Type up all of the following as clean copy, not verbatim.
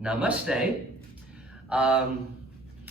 Namaste.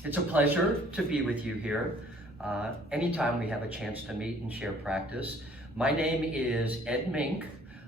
It's a pleasure to be with you here. Anytime we have a chance to meet and share practice. My name is Ed Mink.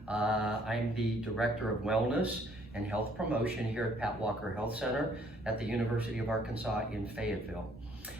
I'm the Director of Wellness and Health Promotion here at Pat Walker Health Center at the University of Arkansas in Fayetteville.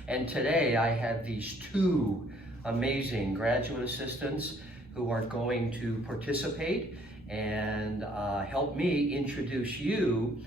And today I have these two amazing graduate assistants who are going to participate and help me introduce you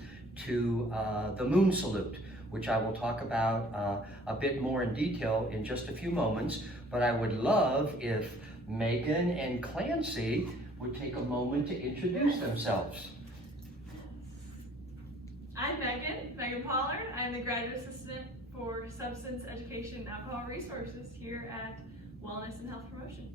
to the moon salute, which I will talk about a bit more in detail in just a few moments. But I would love if Megan and Clancy would take a moment to introduce themselves. I'm Megan Pollard. I'm the Graduate Assistant for Substance Education and Alcohol Resources here at Wellness and Health Promotion.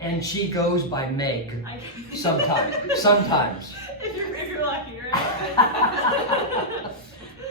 And she goes by Meg sometimes. If you're lucky, right?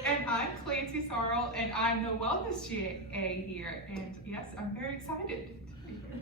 And I'm Clancy Sorrell, and I'm the Wellness GA here. And yes, I'm very excited.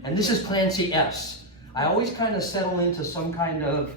And this is Clancy S. I always kind of settle into some kind of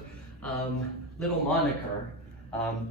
little moniker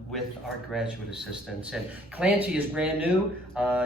with our graduate assistants. And Clancy is brand new,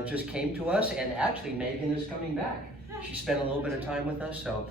just came to us, and actually Megan is coming back. She spent a little bit of time with us, so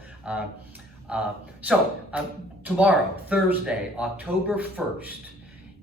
tomorrow, Thursday, October 1st,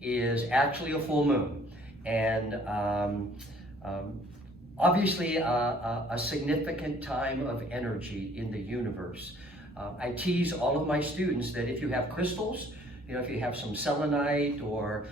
is actually a full moon, and obviously a significant time of energy in the universe. I tease all of my students that if you have crystals, if you have some selenite or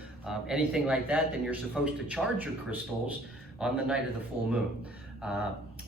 anything like that, then you're supposed to charge your crystals on the night of the full moon.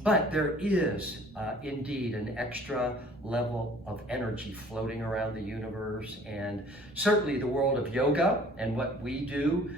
But there is indeed an extra level of energy floating around the universe, and certainly the world of yoga and what we do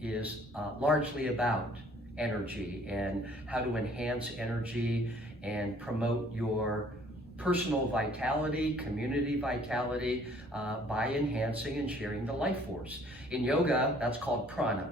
is largely about energy and how to enhance energy and promote your personal vitality, community vitality by enhancing and sharing the life force. In yoga, that's called prana,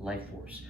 life force.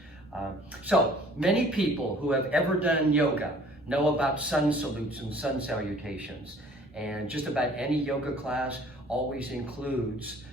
So many people who have ever done yoga know about sun salutes and sun salutations, and just about any yoga class always includes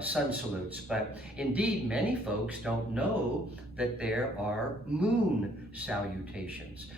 sun salutes. But indeed, many folks don't know that there are moon salutations.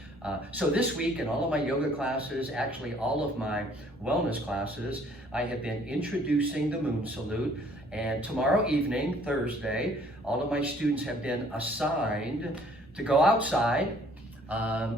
So this week in all of my yoga classes, actually all of my wellness classes, I have been introducing the moon salute. And tomorrow evening, Thursday, all of my students have been assigned to go outside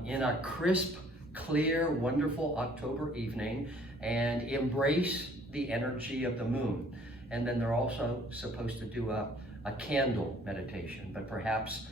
in a crisp, clear, wonderful October evening and embrace the energy of the moon. And then they're also supposed to do a candle meditation, but perhaps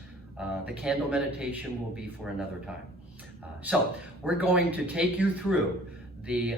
the candle meditation will be for another time. So we're going to take you through the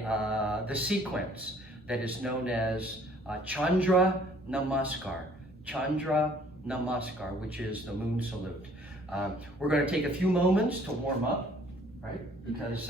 sequence that is known as Chandra Namaskar, which is the moon salute. We're going to take a few moments to warm up, right? Because,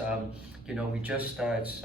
we just, it's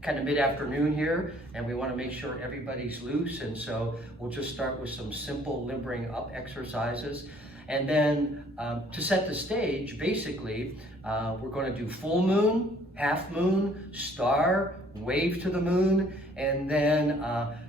kind of mid-afternoon here, and we want to make sure everybody's loose. And so we'll just start with some simple limbering up exercises. And then to set the stage, basically, we're going to do full moon, half moon, star, wave to the moon, and then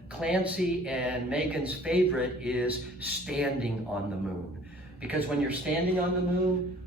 Clancy and Megan's favorite is standing on the moon. Because when you're standing on the moon,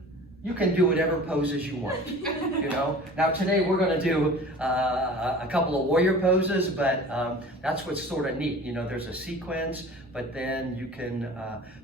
you can do whatever poses you want, Now today we're going to do a couple of warrior poses, but that's what's sort of neat. There's a sequence, but then you can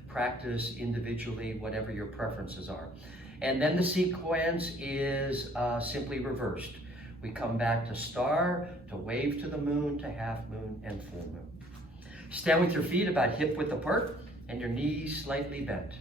practice individually whatever your preferences are. And then the sequence is simply reversed. We come back to star, to wave to the moon, to half moon, and full moon. Stand with your feet about hip width apart and your knees slightly bent.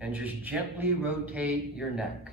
And just gently rotate your neck,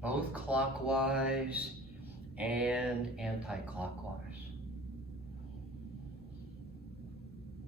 both clockwise and anti-clockwise.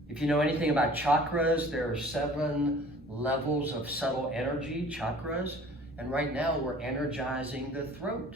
If you know anything about chakras, there are 7 levels of subtle energy, chakras, and right now we're energizing the throat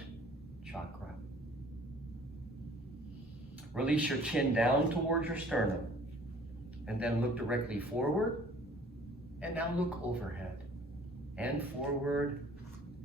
chakra. Release your chin down towards your sternum, and then look directly forward, and now look overhead, and forward,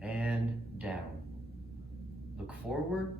and down. Look forward,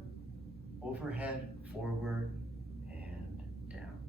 overhead, forward, and down.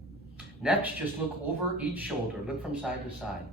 Next, just look over each shoulder. Look from side to side.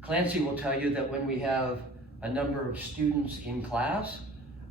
Clancy will tell you that when we have a number of students in class,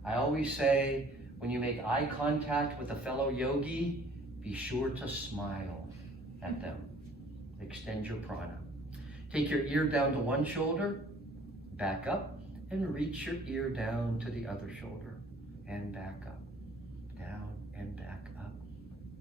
I always say, when you make eye contact with a fellow yogi, be sure to smile at them. Extend your prana. Take your ear down to one shoulder, back up, and reach your ear down to the other shoulder, and back up, down and back up,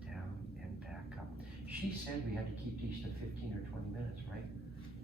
down and back up. She said we had to keep these to 15 or 20 minutes, right?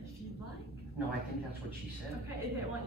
If you'd like. No, I think that's what she said. Okay, if it wants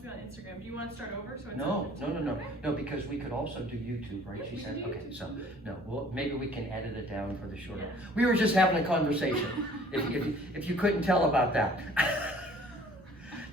to be on Instagram. Do you want to start over? So it's No, on 15? Okay. no, because we could also do YouTube, right? Yeah, She we said, can do okay, YouTube. so, no, well, maybe we can edit it down for the shorter. Yeah. We were just having a conversation, if you couldn't tell about that.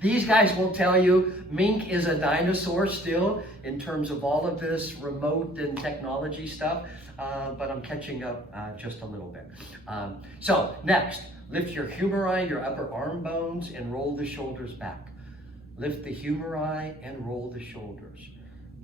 These guys will tell you Mink is a dinosaur still in terms of all of this remote and technology stuff, but I'm catching up just a little bit. So next, lift your humeri, your upper arm bones, and roll the shoulders back. Lift the humeri and roll the shoulders.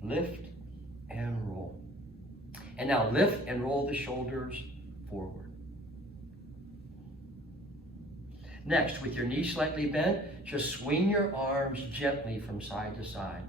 Lift and roll. And now lift and roll the shoulders forward. Next, with your knees slightly bent, just swing your arms gently from side to side.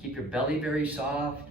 Keep your belly very soft.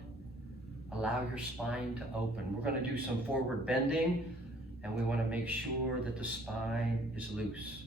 Allow your spine to open. We're going to do some forward bending, and we want to make sure that the spine is loose.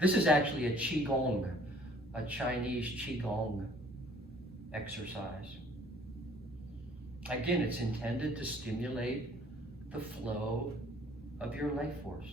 This is actually a Qigong, a Chinese Qigong exercise. Again, it's intended to stimulate the flow of your life force.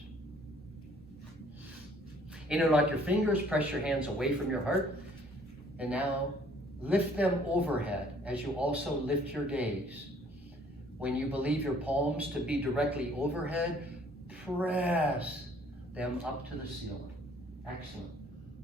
Interlock your fingers, press your hands away from your heart, and now lift them overhead as you also lift your gaze. When you believe your palms to be directly overhead, press them up to the ceiling. Excellent.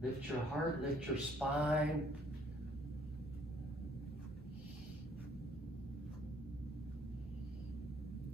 Lift your heart, lift your spine.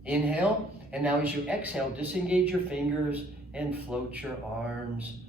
Inhale, and now as you exhale, disengage your fingers and float your arms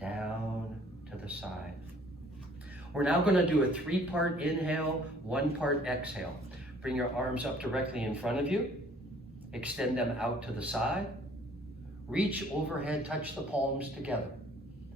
down to the side. We're now going to do a 3-part inhale, 1-part exhale. Bring your arms up directly in front of you. Extend them out to the side. Reach overhead, touch the palms together.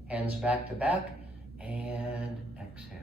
Hands back to back, and exhale.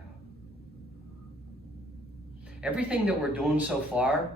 Everything that we're doing so far,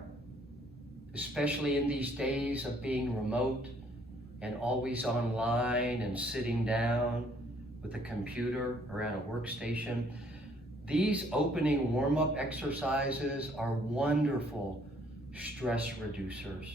especially in these days of being remote and always online and sitting down with a computer or at a workstation, these opening warm-up exercises are wonderful stress reducers.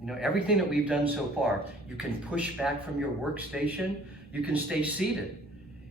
You know, everything that we've done so far, you can push back from your workstation, you can stay seated.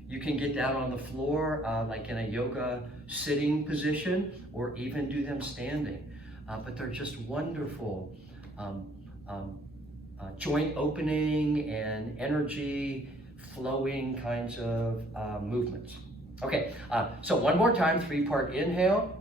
You can get down on the floor like in a yoga sitting position, or even do them standing. But they're just wonderful joint opening and energy flowing kinds of movements. Okay, so one more time, 3-part inhale.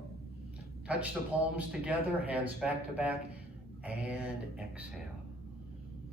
Touch the palms together, hands back to back, and exhale.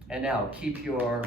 And now keep your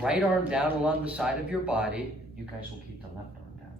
right arm down along the side of your body. You guys will keep the left arm down.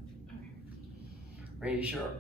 Raise your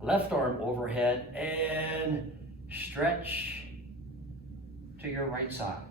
left arm overhead and stretch to your right side.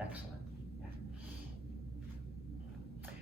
Excellent.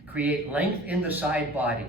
Create length in the side body.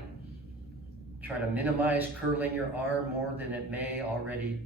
Try to minimize curling your arm more than it may already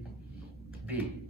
be.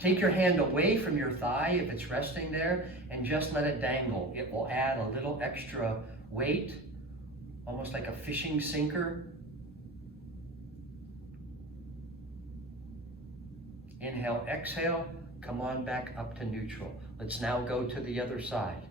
Take your hand away from your thigh if it's resting there and just let it dangle. It will add a little extra weight, almost like a fishing sinker. Inhale, exhale, come on back up to neutral. Let's now go to the other side.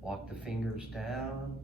Walk the fingers down.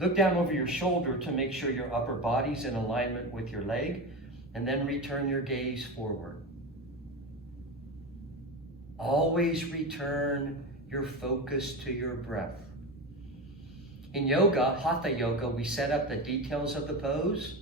Look down over your shoulder to make sure your upper body's in alignment with your leg, and then return your gaze forward. Always return your focus to your breath. In yoga, Hatha yoga, we set up the details of the pose.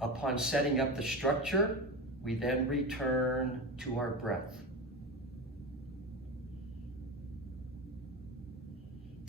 Upon setting up the structure, we then return to our breath.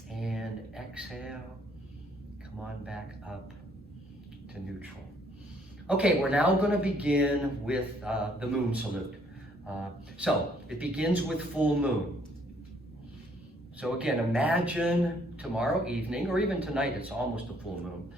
And exhale, come on back up to neutral. Okay, we're now going to begin with the moon salute. So it begins with full moon. So again, imagine tomorrow evening, or even tonight, it's almost a full moon,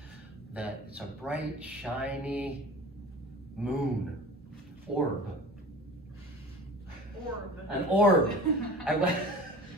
that it's a bright, shiny moon, orb. An orb.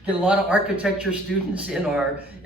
Get a lot of architecture students in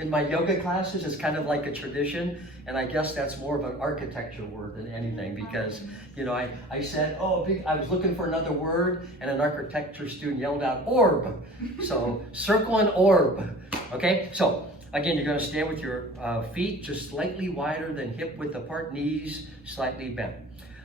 my yoga classes. It's kind of like a tradition, and I guess that's more of an architecture word than anything, because I said, I was looking for another word, and an architecture student yelled out orb. So circle an orb. Okay, so again, you're going to stand with your feet just slightly wider than hip width apart, knees slightly bent.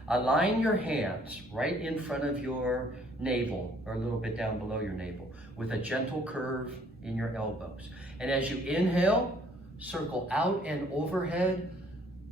Align your hands right in front of your navel, or a little bit down below your navel, with a gentle curve in your elbows. And as you inhale, circle out and overhead,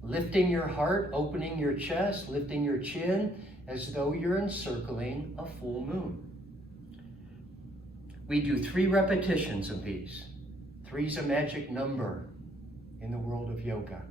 lifting your heart, opening your chest, lifting your chin, as though you're encircling a full moon. We do 3 repetitions of these. 3 is a magic number in the world of yoga.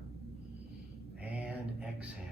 And exhale.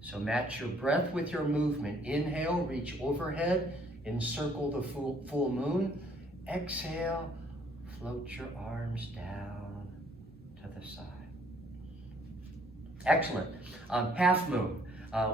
So match your breath with your movement. Inhale, reach overhead, encircle the full moon. Exhale, float your arms down to the side. Excellent. Half moon.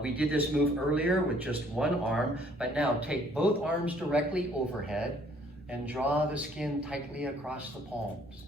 We did this move earlier with just one arm, but now take both arms directly overhead and draw the skin tightly across the palms.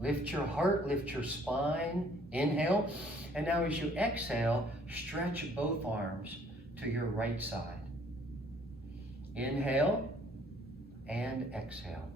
Lift your heart, lift your spine. Inhale. And now as you exhale, stretch both arms to your right side. Inhale and exhale.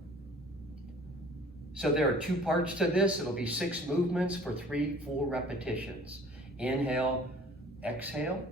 So there are 2 parts to this. It'll be 6 movements for 3 full repetitions. Inhale, exhale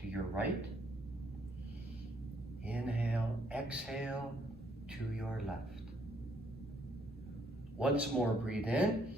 to your right. Inhale, exhale to your left. Once more, breathe in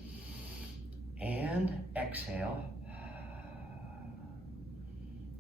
and exhale.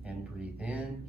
And breathe in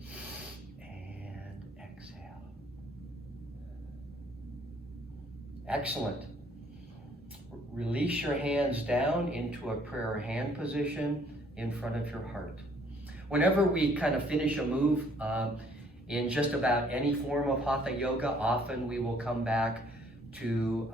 and exhale. Excellent. Release your hands down into a prayer hand position in front of your heart. Whenever we kind of finish a move in just about any form of Hatha Yoga, often we will come back to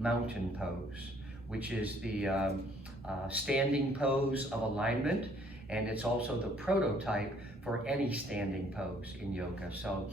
mountain pose, which is the standing pose of alignment. And it's also the prototype for any standing pose in yoga. So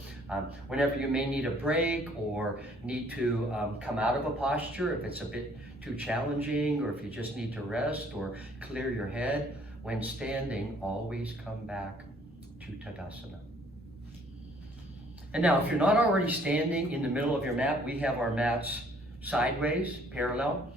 whenever you may need a break or need to come out of a posture, if it's a bit too challenging, or if you just need to rest or clear your head, when standing, always come back to Tadasana. And now, if you're not already standing in the middle of your mat, we have our mats sideways, parallel.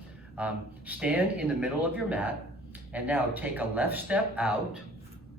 Stand in the middle of your mat. And now take a left step out,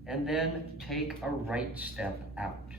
and then take a right step out.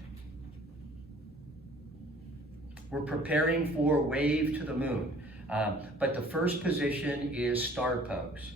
We're preparing for wave to the moon, but the first position is star pose.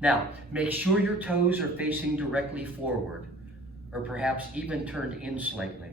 Now, make sure your toes are facing directly forward, or perhaps even turned in slightly.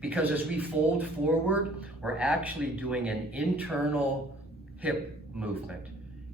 Because as we fold forward, we're actually doing an internal hip movement,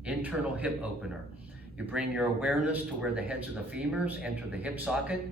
internal hip opener. You bring your awareness to where the heads of the femurs enter the hip sockets,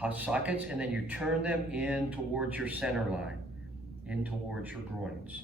and then you turn them in towards your center line, in towards your groins.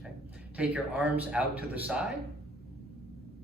Okay. Take your arms out to the side,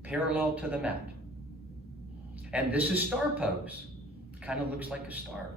parallel to the mat. And this is star pose. Kind of looks like a star.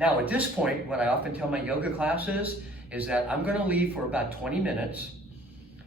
Now at this point, what I often tell my yoga classes is that I'm going to leave for about 20 minutes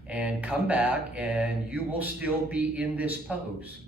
and come back, and you will still be in this pose,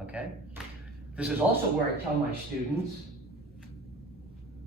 okay? This is also where I tell my students,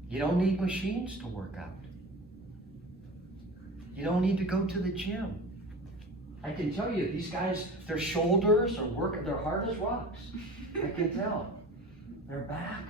you don't need machines to work out. You don't need to go to the gym. I can tell you, these guys, their shoulders are working, they're hard as rocks. I can tell. Their back.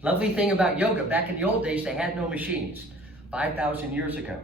Lovely thing about yoga, back in the old days, they had no machines, 5,000 years ago.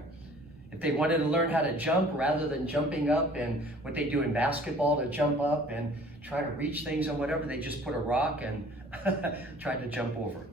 If they wanted to learn how to jump rather than jumping up and what they do in basketball to jump up and try to reach things and whatever, they just put a rock and try to jump over.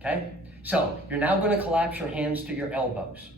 Okay? So you're now going to collapse your hands to your elbows.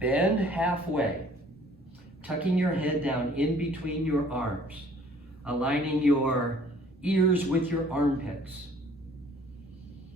Bend halfway. tucking your head down in between your arms, aligning your ears with your armpits.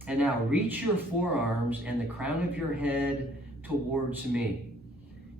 And now reach your forearms and the crown of your head towards me.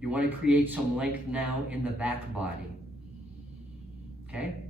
You want to create some length now in the back body. Okay?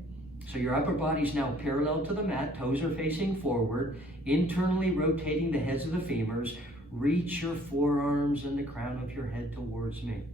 So your upper body's now parallel to the mat, toes are facing forward, internally rotating the heads of the femurs. Reach your forearms and the crown of your head towards me.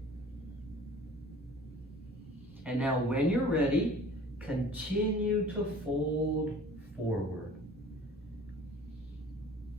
And now when you're ready, continue to fold forward.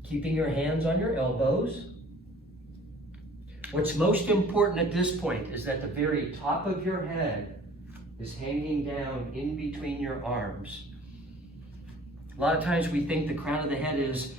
Keeping your hands on your elbows. What's most important at this point is that the very top of your head is hanging down in between your arms. A lot of times we think the crown of the head is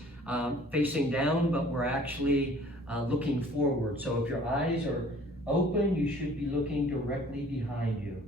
facing down, but we're actually looking forward. So if your eyes are open, you should be looking directly behind you.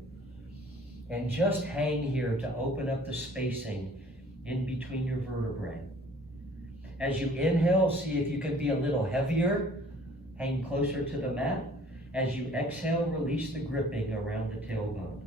And just hang here to open up the spacing in between your vertebrae. As you inhale, see if you can be a little heavier, hang closer to the mat. As you exhale, release the gripping around the tailbone.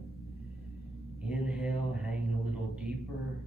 Inhale, hang a little deeper.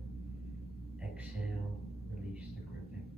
Exhale, release the gripping.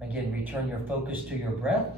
Again, return your focus to your breath.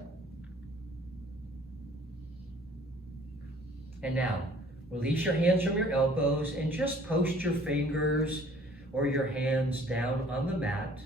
And now, release your hands from your elbows and just post your fingers or your hands down on the mat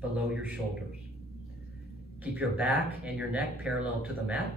below your shoulders. Keep your back and your neck parallel to the mat.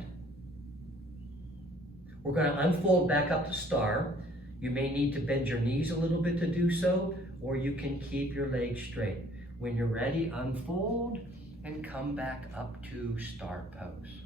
We're going to unfold back up to star. You may need to bend your knees a little bit to do so, or you can keep your legs straight. When you're ready, unfold and come back up to star pose.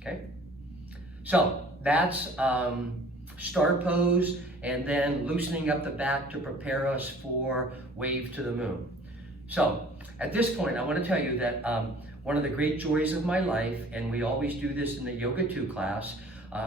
Okay? So that's star pose, and then loosening up the back to prepare us for wave to the moon. So at this point, I want to tell you that one of the great joys of my life, and we always do this in the Yoga 2 class,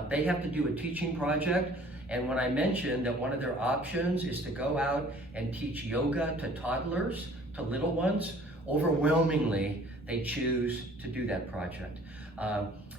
they have to do a teaching project. And when I mentioned that one of their options is to go out and teach yoga to toddlers, to little ones, overwhelmingly, they choose to do that project.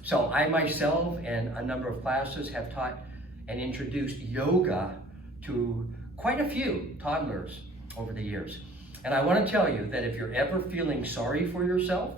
So I myself and a number of classes have taught and introduced yoga to quite a few toddlers over the years. And I want to tell you that if you're ever feeling sorry for yourself,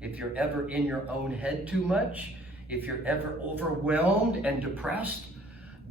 if you're ever in your own head too much, if you're ever overwhelmed and depressed,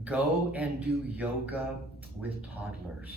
go and do yoga with toddlers.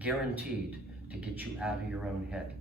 Guaranteed to get you out of your own head.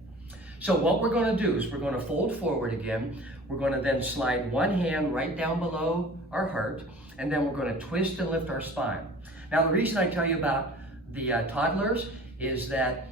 So what we're going to do is we're going to fold forward again. We're going to then slide one hand right down below our heart, and then we're going to twist and lift our spine. Now the reason I tell you about the toddlers is that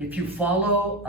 if you follow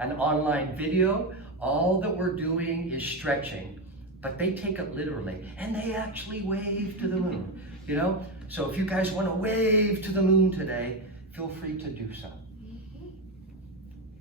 an online video, all that we're doing is stretching, but they take it literally, and they actually wave to the moon, you know? So if you guys want to wave to the moon today, feel free to do so.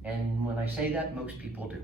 And when I say that, most people do.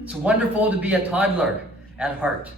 It's wonderful to be a toddler at heart.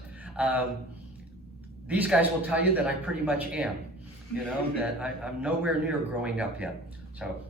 These guys will tell you that I pretty much am, you know, that I'm nowhere near growing up yet. So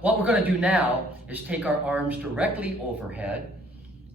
what we're going to do now is take our arms directly overhead,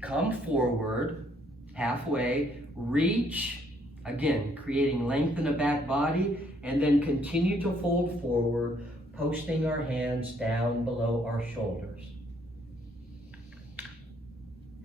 come forward halfway, reach, again, creating length in the back body, and then continue to fold forward, posting our hands down below our shoulders.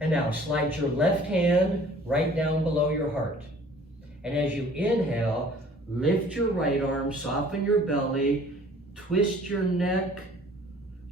And now slide your left hand right down below your heart. And as you inhale, lift your right arm, soften your belly, twist your neck,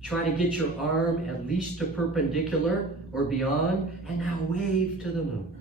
try to get your arm at least to perpendicular or beyond, and now wave to the moon.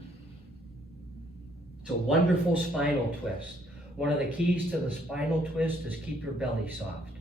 It's a wonderful spinal twist. One of the keys to the spinal twist is keep your belly soft.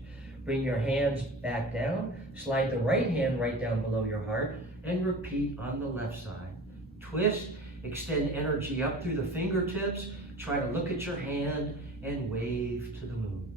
Bring your hands back down, slide the right hand right down below your heart, and repeat on the left side. Twist, extend energy up through the fingertips, try to look at your hand, and wave to the moon.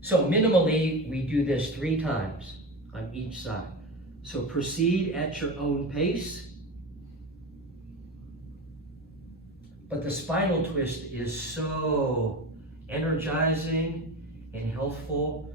So minimally, we do this 3 times on each side. So proceed at your own pace. But the spinal twist is so energizing and healthful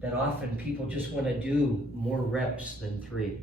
that often people just want to do more reps than 3.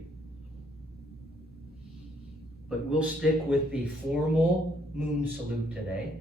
but we'll stick with the formal moon salute today.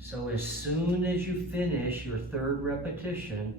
So as soon as you finish your third repetition,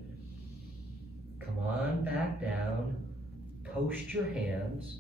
come on back down, post your hands.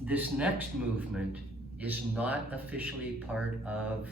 This next movement is not officially part of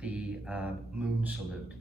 the moon salute,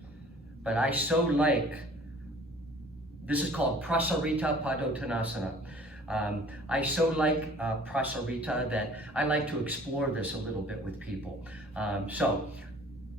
but I so like, this is called Prasarita Padottanasana. I so like Prasarita that I like to explore this a little bit with people. So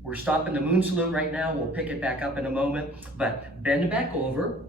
we're stopping the moon salute right now. We'll pick it back up in a moment, but bend back over,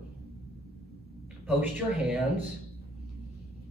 post your hands,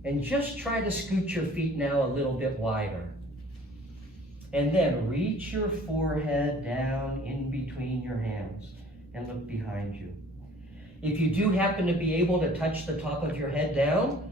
and just try to scoot your feet now a little bit wider. And then reach your forehead down in between your hands and look behind you. If you do happen to be able to touch the top of your head down,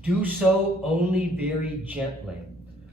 do so only very gently.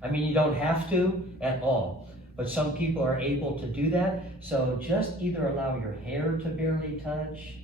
I mean, you don't have to at all, but some people are able to do that. So just either allow your hair to barely touch.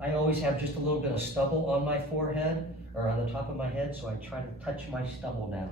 I always have just a little bit of stubble on my forehead or on the top of my head, so I try to touch my stubble now.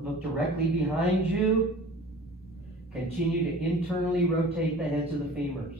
Look directly behind you. Continue to internally rotate the heads of the femurs.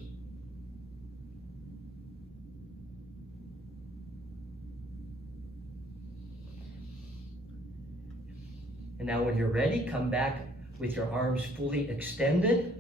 And now when you're ready, come back with your arms fully extended.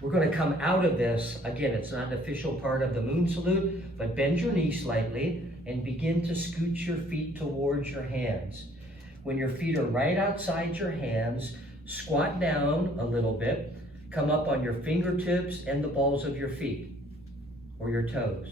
We're going to come out of this. Again, it's not an official part of the moon salute, but bend your knee slightly and begin to scoot your feet towards your hands. When your feet are right outside your hands, squat down a little bit, come up on your fingertips and the balls of your feet or your toes.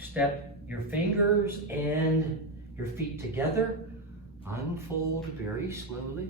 Step your fingers and your feet together. Unfold very slowly.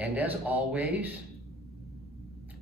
And as always,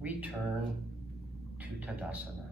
return to Tadasana.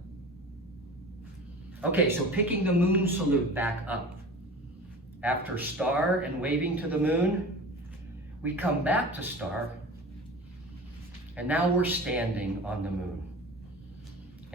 Okay, so picking the moon salute back up. After star and waving to the moon, we come back to star, and now we're standing on the moon.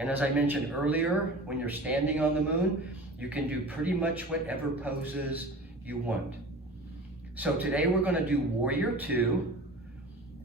And as I mentioned earlier, when you're standing on the moon, you can do pretty much whatever poses you want. So today we're going to do Warrior 2,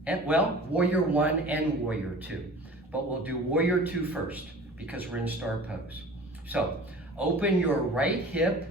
and well, Warrior 1 and Warrior 2. But we'll do Warrior 2 first because we're in star pose. So open your right hip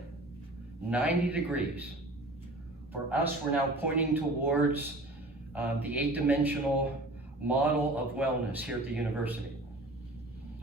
90 degrees. For us, we're now pointing towards the 8-dimensional model of wellness here at the university.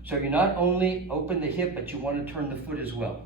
So you not only open the hip, but you want to turn the foot as well.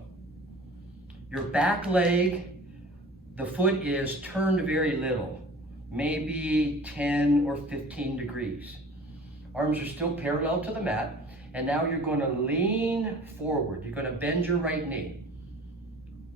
Your back leg, the foot is turned very little, maybe 10 or 15 degrees. Arms are still parallel to the mat. And now you're going to lean forward. You're going to bend your right knee.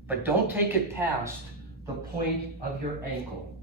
But don't take it past the point of your ankle.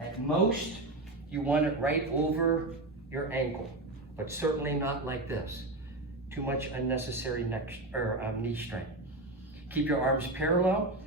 At most, you want it right over your ankle, but certainly not like this. Too much unnecessary knee strain. Keep your arms parallel.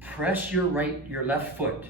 Press your left foot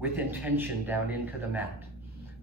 with intention down into the mat,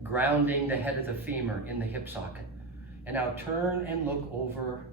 grounding the head of the femur in the hip socket. And now turn and look over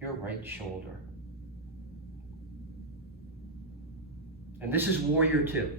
your right shoulder. And this is Warrior 2.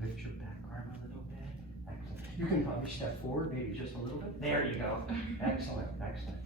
Lift your back arm a little bit. Excellent. You can probably step forward, maybe just a little bit. There you go. Excellent, excellent.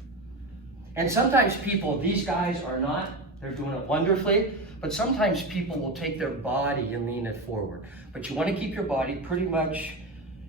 And sometimes people, these guys are not, they're doing it wonderfully, but sometimes people will take their body and lean it forward. But you want to keep your body pretty much,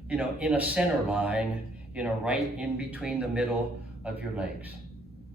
in a center line, right in between the middle of your legs,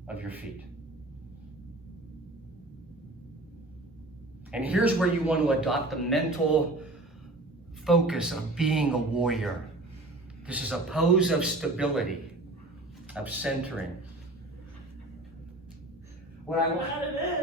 of your feet. And here's where you want to adopt the mental focus of being a warrior. This is a pose of stability, of centering. What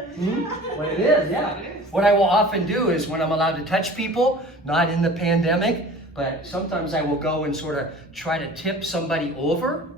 it is, yeah. What I will often do is when I'm allowed to touch people, not in the pandemic, but sometimes I will go and sort of try to tip somebody over,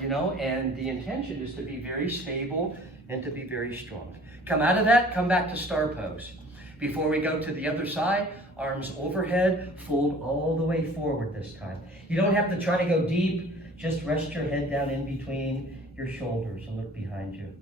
and the intention is to be very stable and to be very strong. Come out of that, come back to star pose. Before we go to the other side, arms overhead, fold all the way forward this time. You don't have to try to go deep, just rest your head down in between your shoulders and look behind you.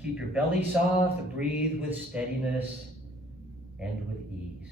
Keep your belly soft, breathe with steadiness and with ease.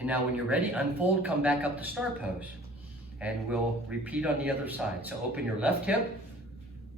And now when you're ready, unfold, come back up to star pose. And we'll repeat on the other side. So open your left hip,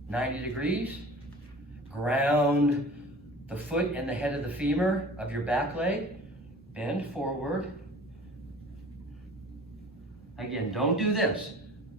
90 degrees. Ground the foot and the head of the femur of your back leg. Bend forward. Again, don't do this.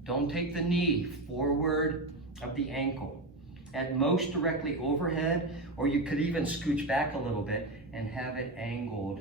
Don't take the knee forward of the ankle. At most directly overhead, or you could even scooch back a little bit and have it angled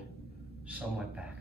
somewhat back.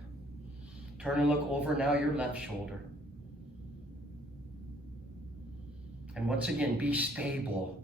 Turn and look over now your left shoulder. And once again, be stable,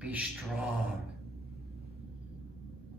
be strong,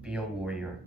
be a warrior.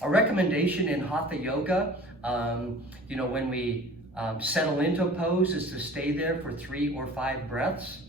A recommendation in Hatha Yoga, when we settle into a pose, is to stay there for 3 or 5 breaths.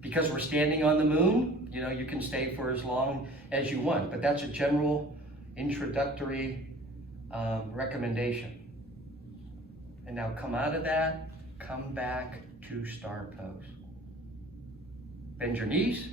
Because we're standing on the moon, you can stay for as long as you want, but that's a general introductory recommendation. And now come out of that, come back to star pose. Bend your knees,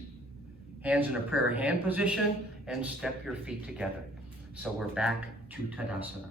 hands in a prayer hand position, and step your feet together. So we're back to Tadasana.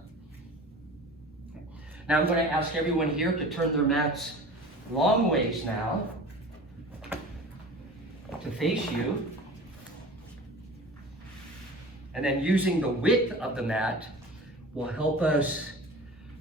Okay. Now I'm going to ask everyone here to turn their mats long ways now to face you. And then using the width of the mat will help us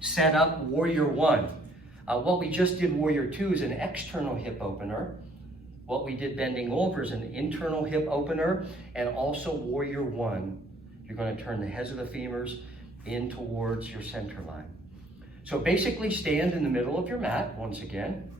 set up Warrior 1. What we just did, Warrior 2, is an external hip opener. What we did bending over is an internal hip opener, and also Warrior 1. You're going to turn the heads of the femurs in towards your center line. So basically stand in the middle of your mat once again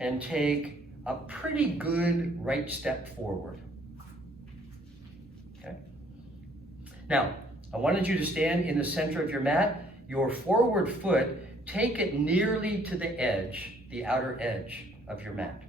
and take a pretty good right step forward. Okay. Now, I wanted you to stand in the center of your mat. Your forward foot, take it nearly to the edge, the outer edge of your mat.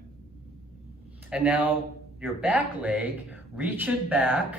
And now your back leg, reach it back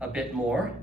a bit more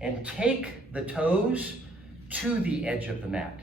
and take the toes to the edge of the mat.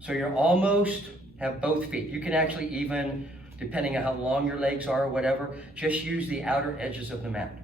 So you're almost have both feet. You can actually even, depending on how long your legs are or whatever, just use the outer edges of the mat.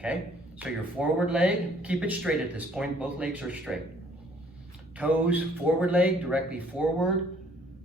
Okay? So your forward leg, keep it straight at this point. Both legs are straight. Toes, forward leg directly forward.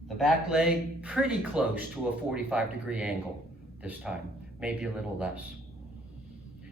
The back leg pretty close to a 45-degree angle this time, maybe a little less.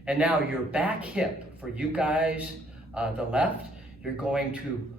And now your back hip, for you guys, the left, you're going to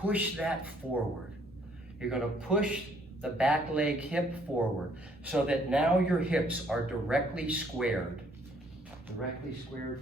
push that forward. You're going to push the back leg hip forward so that now your hips are directly squared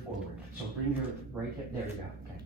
forward. So bring your right hip, there you go, okay.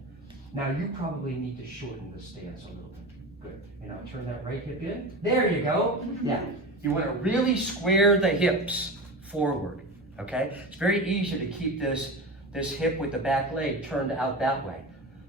Now you probably need to shorten the stance a little bit. Good. And now turn that right hip in. There you go. Yeah. You want to really square the hips forward. Okay? It's very easy to keep this hip with the back leg turned out that way.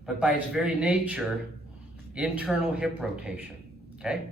But by its very nature, internal hip rotation. Okay?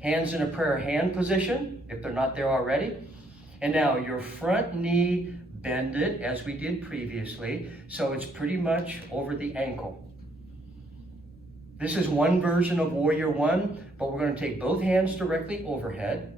Hands in a prayer hand position, if they're not there already. And now your front knee bended as we did previously, so it's pretty much over the ankle. This is one version of Warrior 1, but we're going to take both hands directly overhead,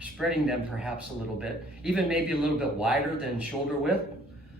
spreading them perhaps a little bit, even maybe a little bit wider than shoulder width,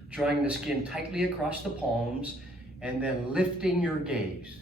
drawing the skin tightly across the palms, and then lifting your gaze.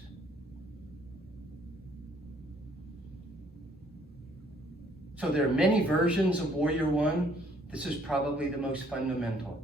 So there are many versions of Warrior 1. This is probably the most fundamental.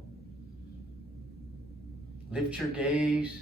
Lift your gaze.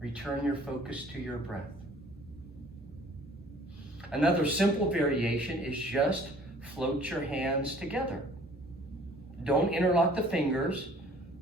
Return your focus to your breath. Another simple variation is just float your hands together. Don't interlock the fingers,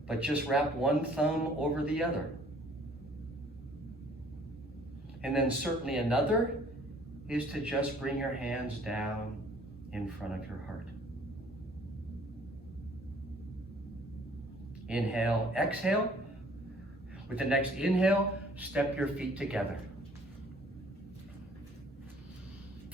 but just wrap one thumb over the other. And then certainly another is to just bring your hands down in front of your heart. Inhale, exhale. With the next inhale, step your feet together.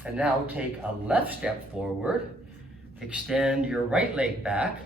And now take a left step forward. Extend your right leg back.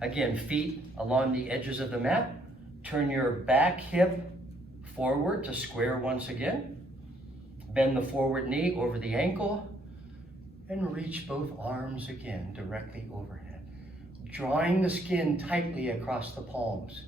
Again, feet along the edges of the mat. Turn your back hip forward to square once again. Bend the forward knee over the ankle and reach both arms again directly overhead. Drawing the skin tightly across the palms.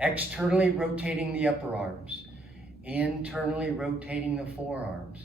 Externally rotating the upper arms. Internally rotating the forearms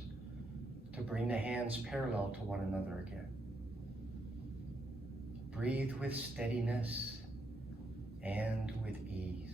to bring the hands parallel to one another again. Breathe with steadiness and with ease.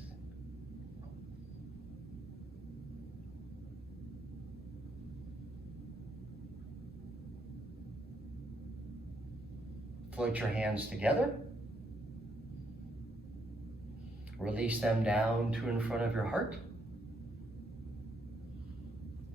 Float your hands together. Release them down to in front of your heart.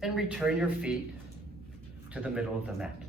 And return your feet to the middle of the mat.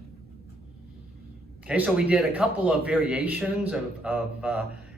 Okay, so we did a couple of variations of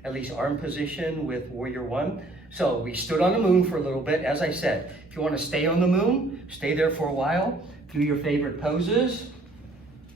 at least arm position with Warrior One. So we stood on the moon for a little bit. As I said, if you want to stay on the moon, stay there for a while. Do your favorite poses.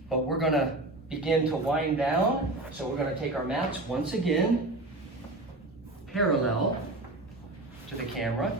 But we're going to begin to wind down. So we're going to take our mats once again, parallel to the camera.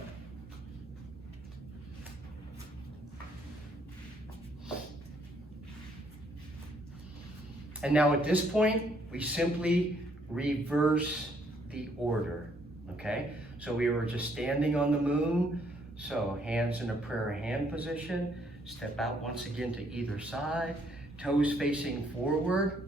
And now at this point, we simply reverse the order, okay? So we were just standing on the moon, so hands in a prayer hand position, step out once again to either side, toes facing forward,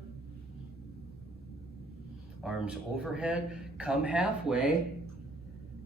arms overhead, come halfway,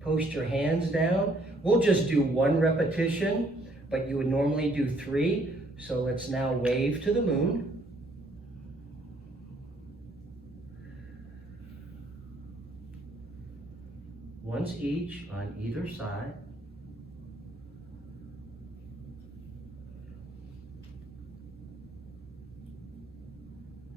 post your hands down. We'll just do one repetition, but you would normally do 3, so let's now wave to the moon. Once each on either side.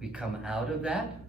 We come out of that.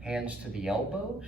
Hands to the elbows.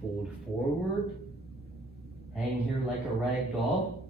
Fold forward. Hang here like a rag doll.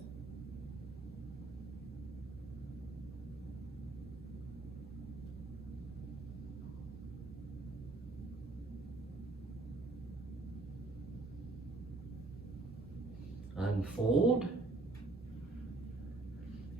Unfold,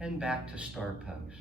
and back to star pose.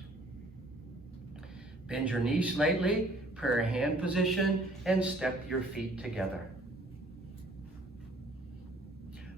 Bend your knees slightly, prayer hand position, and step your feet together.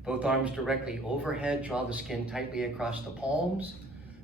Both arms directly overhead, draw the skin tightly across the palms.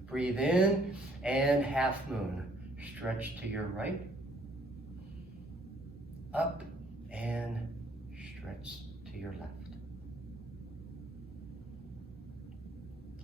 Breathe in, and half moon. Stretch to your right. Up, and stretch to your left.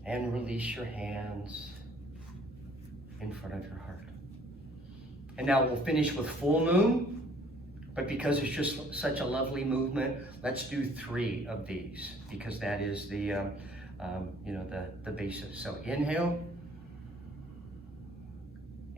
And release your hands in front of your heart. And now we'll finish with full moon, but because it's just such a lovely movement, let's do 3 of these because that is the the basis. So inhale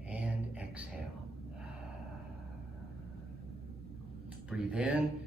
and exhale. Breathe in,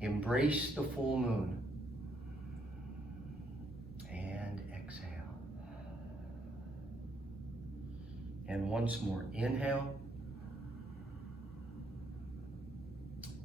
embrace the full moon. And once more, inhale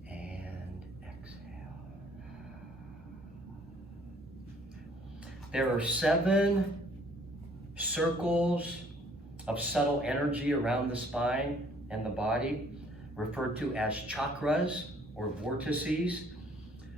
and exhale. There are 7 circles of subtle energy around the spine and the body, referred to as chakras or vortices.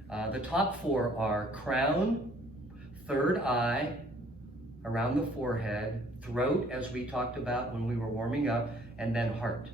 The top 4 are crown, third eye, around the forehead, throat, as we talked about when we were warming up, and then heart.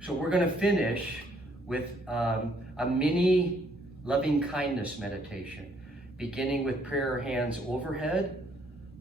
So we're going to finish with a mini loving kindness meditation, beginning with prayer hands overhead,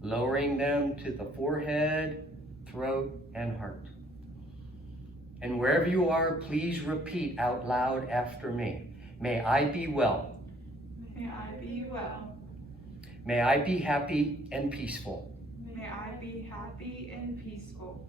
lowering them to the forehead, throat, and heart. And wherever you are, please repeat out loud after me. May I be well. May I be well. May I be happy and peaceful. May I be happy and peaceful.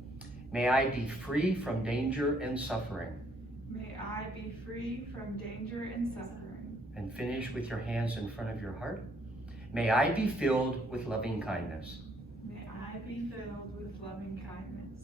May I be free from danger and suffering. May I be free from danger and suffering. And finish with your hands in front of your heart. May I be filled with loving kindness. May I be filled with loving kindness.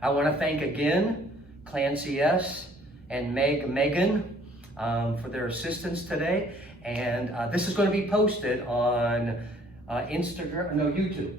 I want to thank again Clancy S. and Megan for their assistance today. And this is going to be posted on YouTube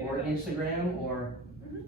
or Instagram, or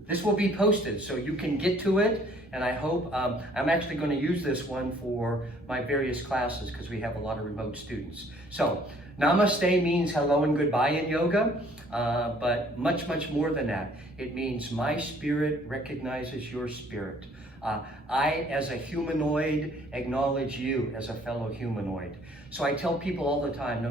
this will be posted so you can get to it. And I hope, I'm actually going to use this one for my various classes because we have a lot of remote students. So namaste means hello and goodbye in yoga, but much, much more than that. It means my spirit recognizes your spirit. I, as a humanoid, acknowledge you as a fellow humanoid. So I tell people all the time, no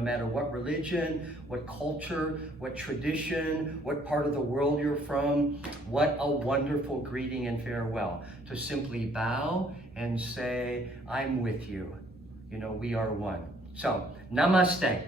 matter what religion, what culture, what tradition, what part of the world you're from, what a wonderful greeting and farewell. To simply bow and say, I'm with you. You know, we are one. So, namaste.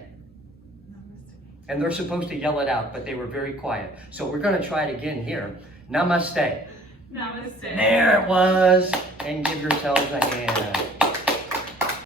And they're supposed to yell it out, but they were very quiet. So we're going to try it again here. Namaste. Namaste. There it was. And give yourselves a hand.